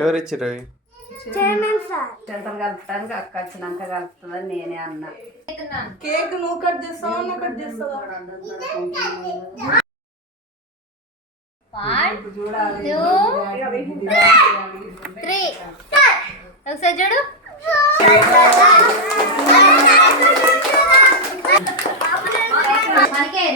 ఎవరిచ్చిర్రు centre కలుపుతానికి అక్క వచ్చినాక కలుపుతుందని నేనే అన్నా. కేక్ నువ్వు కట్ చేస్తావా నా కట్ చేస్తావా? ఒకసారి చూడు.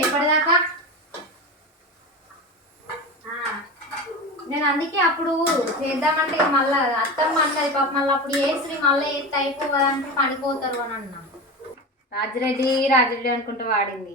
ఇప్పటిదాకా నేను అందుకే అప్పుడు చేద్దామంటే మళ్ళా అత్తమ్మ అన్నది పాప మళ్ళీ అప్పుడు వేసి మళ్ళీ వేస్తే అయిపోవదంటే పనిపోతారు అని అన్నా. రాజిరెడ్డి అనుకుంటూ వాడింది.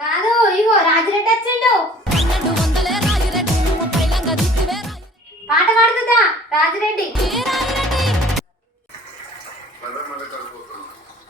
కాదు ఇగో రాజిరెడ్డి వచ్చిండు. పాట పాడుతుందా రాజిరెడ్డి?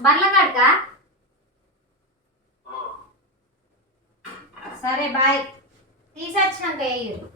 బర్ల కాడుకా? సరే బాయ్. తీసొచ్చినాక వేయరు.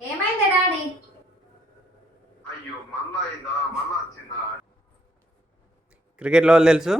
ఏమైందా డాడీ? క్రికెట్లో వాళ్ళు తెలుసు.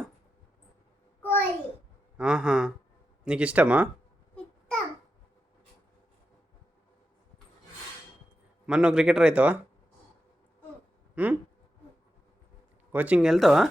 ఆహా, నీకు ఇష్టమా? మరి నువ్వు క్రికెటర్ అవుతావా? కోచింగ్ వెళ్తావా?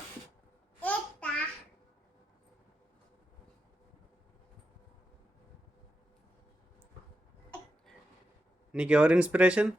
నీకు ఎవరు ఇన్స్పిరేషన్?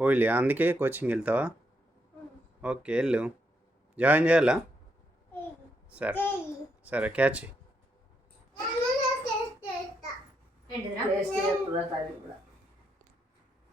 కోహ్లీ. అందుకే కోచింగ్ వెళ్తావా? ఓకే, వెళ్ళు. జాయిన్ చేయాలా? సరే సరే, క్యాచ్.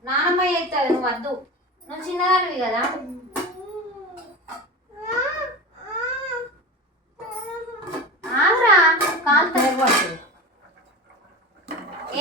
నానమ్మ చేస్తుంది, నువ్వు వద్దు. నువ్వు చిన్నదానివి కదా.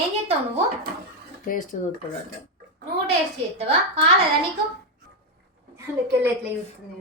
ఏం చేస్తావు నువ్వు? టేస్ట్ చూస్తుందా? నువ్వు టేస్ట్ చేస్తావా? కాలేదా నీకు? లెక్కలు ఎట్లా చూస్తుంది.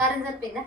కరెంట్ తప్పిందా?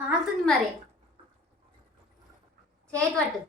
కాలుతుంది మరి. చేతి పట్టు.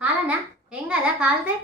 కాలనా? ఏం కదా కాలితే.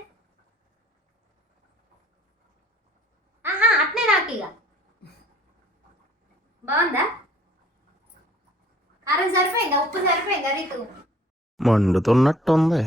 ఆహా, అట్నే రాకు. ఇక బాగుందా? కారం సరిపోయిందా? ఉప్పు సరిపోయిందా నీకు? మండుతున్నట్టుంది.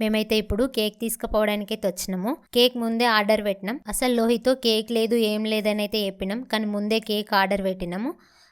మేమైతే ఇప్పుడు కేక్ తీసుకుపోవడానికైతే వచ్చినాము. కేక్ ముందే ఆర్డర్ పెట్టినాం. అసలు లోహితో కేక్ లేదు ఏం లేదని అయితే చెప్పినాం, కానీ ముందే కేక్ ఆర్డర్ పెట్టినాము.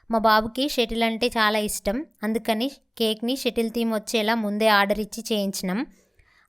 మా బాబుకి షటిల్ అంటే చాలా ఇష్టం, అందుకని కేక్ని షటిల్ థీమ్ వచ్చేలా ముందే ఆర్డర్ ఇచ్చి చేయించినాం.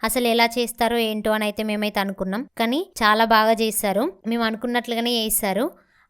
అసలు ఎలా చేస్తారో ఏంటో అని అయితే మేమైతే అనుకున్నాం, కానీ చాలా బాగా చేస్తారు. మేము అనుకున్నట్లుగానే చేస్తారు.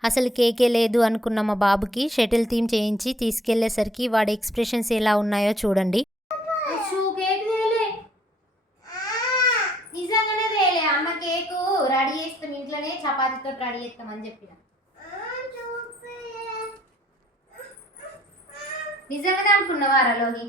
అసలు కేకే లేదు అనుకున్న మా బాబుకి షటిల్ థీమ్ చేయించి తీసుకెళ్లేసరికి వాడి ఎక్స్ప్రెషన్స్ ఎలా ఉన్నాయో చూడండి. నిజంగానే వేలే అమ్మ కేకు రెడీ చేస్తాం, ఇంట్లోనే చపాతీతో రెడీ చేస్తామని చెప్పిన. నిజంగానే అనుకున్నావారా లోగి?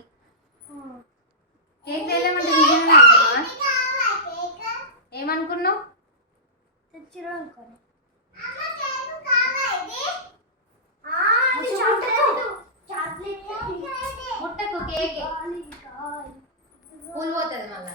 కేక్ తేలేమంటే నిజంగానే అనుకున్నావా? ఏమనుకున్నావు? ముట్టకు కేక్ కూలిపోతుంది మళ్ళా.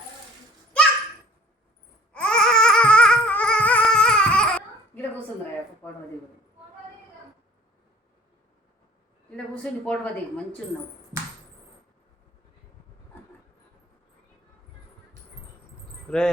ఇక్కడ కూర్చుందిరా ఫోటో దిగు. ఇక్కడ కూర్చుండి ఫోటో దిగు, మంచి ఉన్నావు. రే,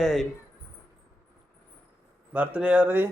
బర్త్డే ఎవరిది?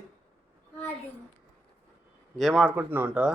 గేమ్ ఆడుకుంటున్నావు అంటావా?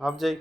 ఆఫ్ చేయి.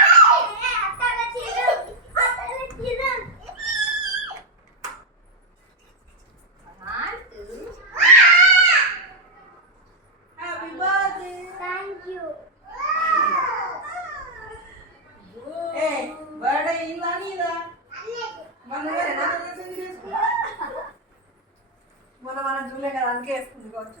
మన జూలే కదా అందుకే వేసుకుంది కావచ్చు.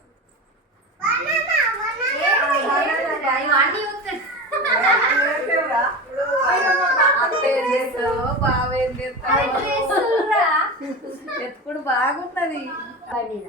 ఎప్పుడు బాగున్నది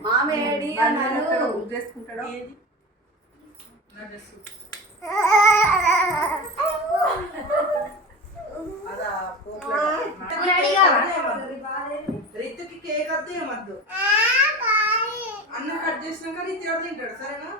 మామేడి అన్నాడు చేసుకుంటాడు రితుకి కేక్ వద్దు ఏమద్దు అన్న కట్ చేసినాక రితు ఎవరు తింటాడు సరేనా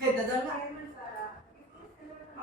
పెద్ద దొంగ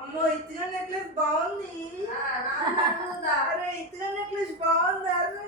అమ్మో ఇతిగా నెక్లెస్ బాగుంది అరే ఇతిగా నెక్లెస్ బాగుంది అరే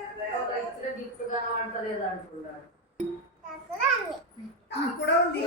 గిఫ్ట్ కనబడతలేదు అంటున్నాడు కూడా ఉంది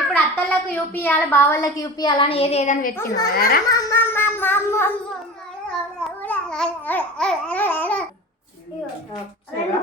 ఇప్పుడు అత్తళ్ళకు యూపియాలి బావళ్ళకి యూపియాలని ఏది ఏదని వెతికినారా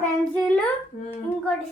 పెన్సిల్ ఇంకోటి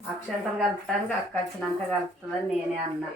అక్షంతలు కలుపుతానికి అక్క వచ్చినాక కలుపుతుందని నేనే అన్నా.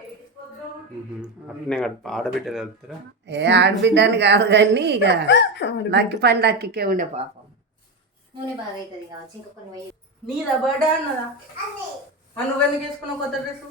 అట్లనే ఆడబిడ్డ కలుపుతారా? ఏ ఆడబిడ్డని కాదు కానీ ఇక లక్కి పని లక్కికే ఉండే పాపం. నూనె బాగా అవుతుంది కావచ్చు ఇంకా కొన్ని వెయ్యి. నీదా బర్త్డే అన్నదా నువ్వెందుకు వేసుకున్నావు కొత్త డ్రెస్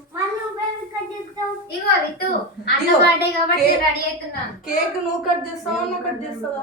ఇగో రితు అన్న బర్త్డే కాబట్టి రెడీ అవుతున్నాను. కేక్ నువ్వు కట్ చేస్తావా అన్న కట్ చేస్తావా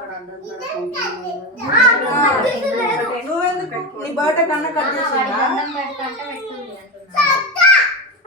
నువ్వెందుకు నీ బర్త్డే కన్నా కట్ చేస్తావా దండం పెట్టుకుంటే పెట్టుకుంది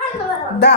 అంటున్నాను. దా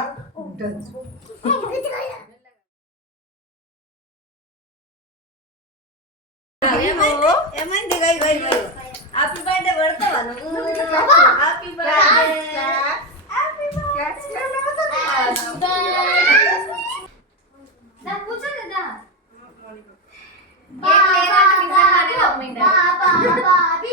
ఏమైంది హ్యాపీ బర్త్డే పెడతావా నువ్వు? హ్యాపీ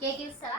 కేక్ ఇస్తారా?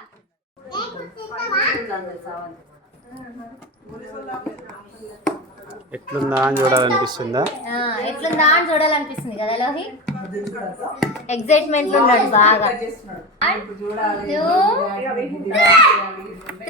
ఎట్లుందా అని చూడాలనిపిస్తుందా? ఎట్లుందా అని చూడాలనిపిస్తుంది కదా లోహి. ఎగ్జైట్మెంట్ లో ఉన్నాడు బాగా. 1 2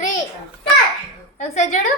3 ఒకసారి చూడు.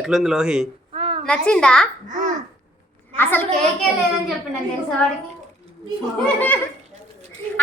ఎట్లుంది లోహి? నచ్చిందా? అసలు కేకే లేదని చెప్పినాను తెలుసా వాడికి.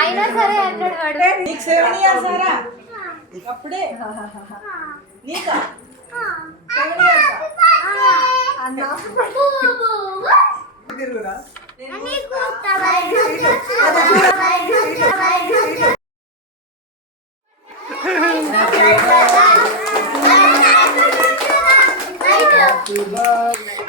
అయినా సరే అంటాడు వాడు. నీకు 7 years సారా అప్పుడే నీకా 7 years అన్నా తిరుగురా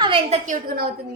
అవి ఎంత క్యూట్ గా నవ్వుతుంది.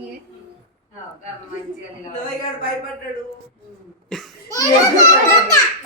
భయపడ్డాడు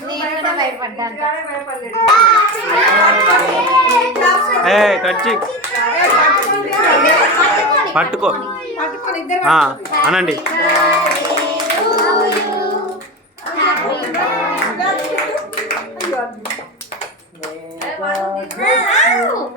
నేను కూడా భయపడ్డాను. కచ్చి పట్టుకో అనండి.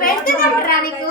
పెడుతున్నప్పుడు నీకు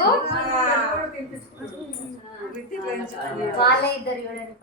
వాళ్ళే ఇద్దరు చూడండి.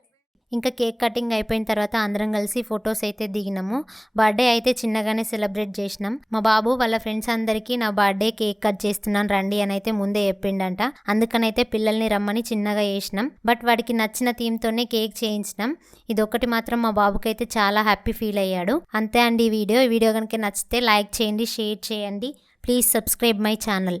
ఇంకా కేక్ కటింగ్ అయిపోయిన తర్వాత అందరం కలిసి ఫొటోస్ అయితే దిగినాము. బర్త్డే అయితే చిన్నగానే సెలబ్రేట్ చేసినాం. మా బాబు వాళ్ళ ఫ్రెండ్స్ అందరికీ నా బర్త్డే కేక్ కట్ చేస్తున్నాను రండి అని అయితే ముందే చెప్పిండంట. అందుకనైతే పిల్లల్ని రమ్మని చిన్నగా చేసినాం. బట్ వాడికి నచ్చిన థీమ్తోనే కేక్ చేయించినాం. ఇదొకటి మాత్రం మా బాబుకి అయితే చాలా హ్యాపీ ఫీల్ అయ్యాడు. అంతే అండి ఈ వీడియో కనుక నచ్చితే లైక్ చేయండి, షేర్ చేయండి. Please subscribe my channel.